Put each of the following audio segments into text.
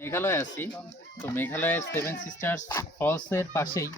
মেঘালয়ে আছি। তো মেঘালয়ের সেভেন সিস্টার্স ফলসের পাশেই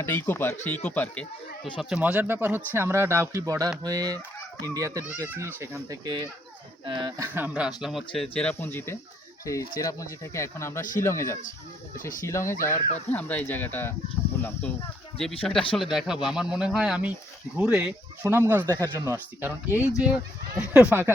একটা ইকো পার্ক, সেই ইকো পার্কে। তো সবচেয়ে মজার ব্যাপার হচ্ছে আমরা ডাউকি বর্ডার হয়ে ইন্ডিয়াতে ঢুকেছি। সেখান থেকে আহ, আমরা আসলাম হচ্ছে চেরাপুঞ্জিতে। সেই চেরাপুঞ্জি থেকে এখন আমরা শিলংয়ে যাচ্ছি। তো সেই শিলংয়ে যাওয়ার পথে আমরা এই জায়গাটা ঘুরলাম। তো যে বিষয়টা আসলে দেখাবো, আমার মনে হয় আমি ঘুরে সুনামগঞ্জ দেখার জন্য আসছি। কারণ এই যে ফাঁকা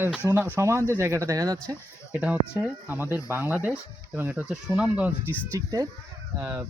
সমান যে জায়গাটা দেখা যাচ্ছে, এটা হচ্ছে আমাদের বাংলাদেশ এবং এটা হচ্ছে সুনামগঞ্জ ডিস্ট্রিক্টের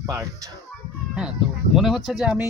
পার্ট। হ্যাঁ, তো মনে হচ্ছে যে আমি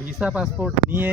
ভিসা পাসপোর্ট নিয়ে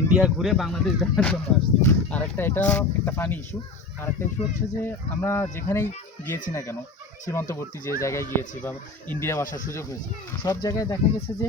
ইন্ডিয়া ঘুরে বাংলাদেশ দেখার জন্য আসছি। আর এটা একটা ফানি ইস্যু। আর একটা ইস্যু হচ্ছে যে আমরা যেখানেই গিয়েছি না কেন, সীমান্তবর্তী যে জায়গায় গিয়েছি বা ইন্ডিয়া আসার সুযোগ হয়েছে, সব জায়গায় দেখা গেছে যে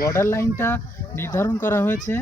বর্ডার লাইনটা নির্ধারণ করা হয়েছে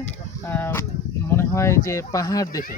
মনে হয় যে পাহাড় দেখে।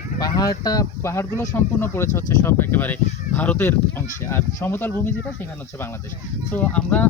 পাহাড়গুলো সম্পূর্ণ পড়েছে হচ্ছে সব একেবারে ভারতের অংশে, আর সমতল ভূমি যেটা সেখানে হচ্ছে বাংলাদেশ। তো আমরা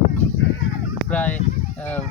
প্রায়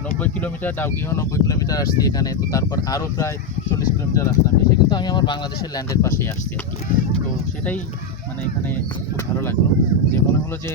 90 কিলোমিটার, ডাউকিও 90 কিলোমিটার আসছি এখানে। তো তারপর আরও প্রায় 40 কিলোমিটার আসলাম, এসে কিন্তু আমি আমার বাংলাদেশের ল্যান্ডের পাশেই আসছি আর কি। তো সেটাই মানে এখানে খুব ভালো লাগলো, যে মনে হলো যে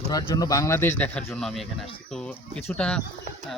ঘোরার জন্য, বাংলাদেশ দেখার জন্য আমি এখানে আসছি। তো কিছুটা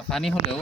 ফানি হলেও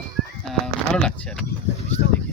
ভালো লাগছে আর কি জিনিসটা দেখে।